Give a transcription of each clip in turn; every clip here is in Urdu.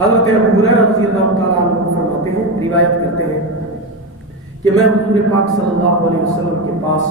حضرت ابو ہریرہ رضی اللہ تعالیٰ عنہ فرماتے ہیں، روایت کرتے ہیں کہ میں حضور پاک صلی اللہ علیہ وسلم کے پاس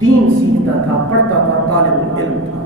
دین سیکھتا تھا، پڑھتا تھا، طالب العلم تھا۔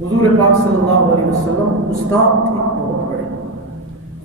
حضور پاک صلی اللہ علیہ وسلم استاد تھے بہت بڑے،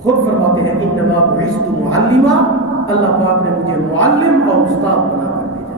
خود فرماتے ہیں انما بعثت معلما، اللہ پاک نے مجھے معلم اور استاد بنا کر بھیجا۔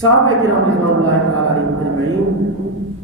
صحابہ کرام رضوان اللہ تعالیٰ علیہم اجمعین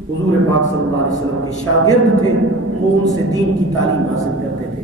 حضور پاک صلی اللہ علیہ وسلم کے شاگرد تھے، وہ ان سے دین کی تعلیم حاصل کرتے تھے۔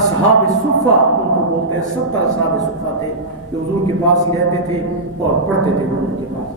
اصحاب صفہ ان کو بولتے ہیں، 70 اصحاب صفہ تھے جو حضور کے پاس ہی رہتے تھے اور پڑھتے تھے حضور کے پاس۔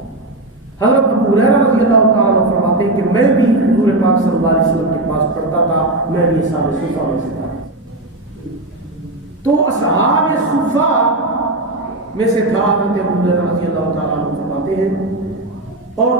حضرت ابو ہریرہ رضی اللہ تعالیٰ عنہ فرماتے ہیں کہ میں بھی حضور پاک صلی اللہ علیہ وسلم کے پاس پڑھتا تھا، میں بھی اصحاب صفہ میں سے تھا۔ تو اصحاب صفہ میں سے تھا حضرت ابو ہریرہ رضی اللہ تعالیٰ عنہ فرماتے ہیں، اور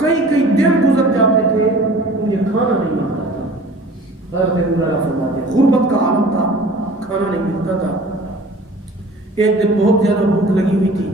کئی دن گزر جاتے تھے مجھے کھانا نہیں ملتا تھا۔ حضرت ابو ہریرہ فرماتے ہیں غربت کا عالم تھا، کھانا نہیں ملتا تھا۔ ایک دن بہت زیادہ بھوک لگی ہوئی تھی،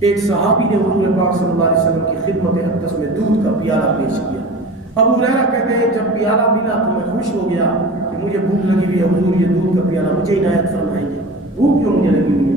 ایک صحابی نے حضور پاک صلی اللہ علیہ وسلم کی خدمت اقدس میں دودھ کا پیالہ پیش کیا۔ ابو ہریرہ کہتے ہیں جب پیالہ ملا تو میں خوش ہو گیا کہ مجھے بھوک لگی ہوئی ہے، حضور یہ دودھ کا پیالہ مجھے عنایت فرمائیں گے، بھوک کیوں مجھے لگی ہوئی ہے؟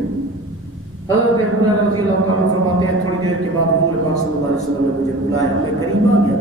حضرت ابو ہریرہ رضی اللہ عنہ فرماتے ہیں تھوڑی دیر کے بعد حضور پاک صلی اللہ علیہ وسلم نے مجھے بلایا، میں قریب آ گیا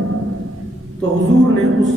تو حضور نے اس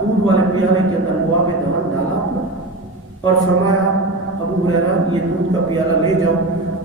دودھ والے پیالے کے اندر لعاب دہن ڈالا اور فرمایا ابو ہریرہ یہ دودھ کا پیالہ لے جاؤ،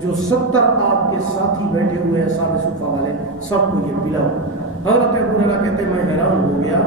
جو 70 آپ کے ساتھی بیٹھے ہوئے ہیں اصحاب صفہ والے، سب کو یہ پلاؤ۔ حضرت ابو ہریرہ کہتے ہیں میں حیران ہو گیا،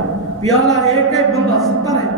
پیالہ ایک بندہ 70 ہے،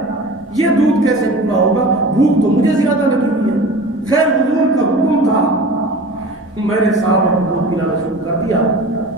یہ دودھ کیسے پورا ہوگا؟ بھوک تو مجھے زیادہ لگی ہوئی ہے۔ خیر حضور کا حکم تھا، میں نے صحابہ کو دودھ پلانا شروع کر دیا،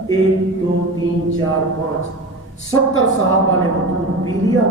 1 2 3 4 5 70 صحابہ نے وہ دودھ پی لیا۔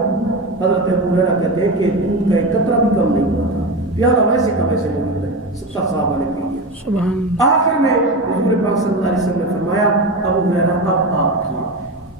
حضرت ابو ہریرہ کہتے ہیں کہ دودھ کا ایک قطرہ بھی کم نہیں ہوا تھا، پیالہ ویسے کا ویسے موجود ہے، 70 صحابہ نے پی لیا۔ سبحان اللہ۔ آخر میں حضور پاک صلی اللہ علیہ وسلم نے فرمایا ابو ہریرہ اب آپ پیے۔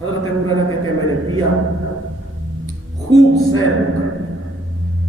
حضرت ابو ہریرہ کہتے ہیں میں نے پیا، خوب سیر ہو کر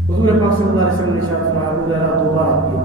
حضور پاک صلی اللہ علیہ وسلم نے ارشاد فرمایا ابو ہریرہ دوبارہ پیا۔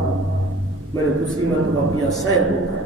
میں نے دوسری مرتبہ پیا سیر ہو کر۔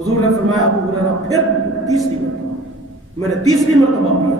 حضور نے فرمایا ابو ہریرہ پھر تیسری مرتبہ، میں نے تیسری مرتبہ پیا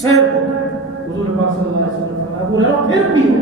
سیر ہو کر۔ حضور پاک صلی اللہ علیہ وسلم نے فرمایا ابو ہریرہ پھر پیو۔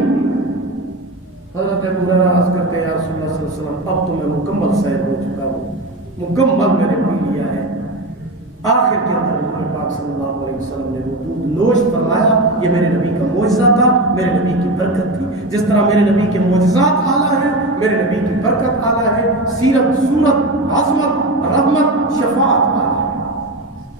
حضرت ابو ہریرہ عرض کرتے ہیں یا رسول اللہ صلی اللہ علیہ وسلم اب تو میں مکمل سیر ہو چکا ہوں، مکمل میں نے پی لیا ہے۔ آخر کے اندر حضور پاک صلی اللہ علیہ وسلم نے وہ دودھ نوش فرمایا۔ یہ میرے نبی کا معجزہ تھا، میرے نبی کی برکت تھی۔ جس طرح میرے نبی کے معجزات اعلیٰ ہیں، میرے نبی کی برکت اعلیٰ ہے، سیرت، صورت، عظمت، رحمت، شفاعت اعلیٰ ہے۔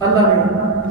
اللہ نے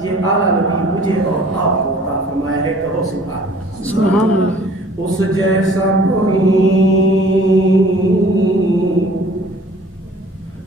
یہ اعلیٰ نبی مجھے اور آپ کو عطا فرمایا ہے، کہو سبحان اللہ۔ اس جیسا کوئی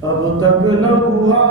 اب تک نہ ہوا،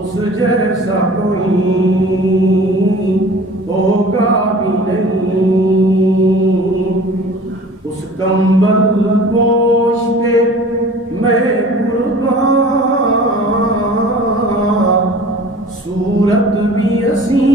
اس جیسا کوئی ہوگا بھی نہیں۔ اس کمبل پوش پہ میں قربان، صورت بھی حسین،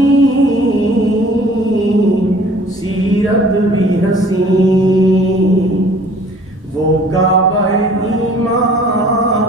سیرت بھی حسین، وہ کعبہ ایمان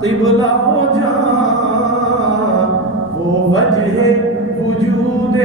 قبلہ و جان، وہ وجہ وجود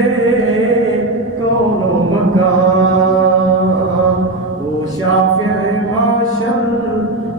کون و مکان، وہ شافع معاشر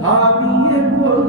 حامی کل،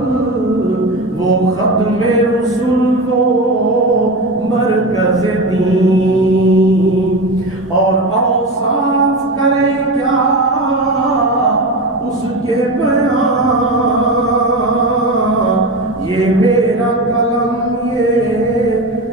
وہ ختم رسول کو مرکز دین، اور اوصاف کرے کیا اس کے بیان، یہ میرا قلم یہ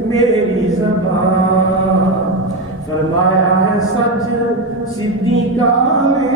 میری زبان، فرمایا ہے سچ صدیقہ نے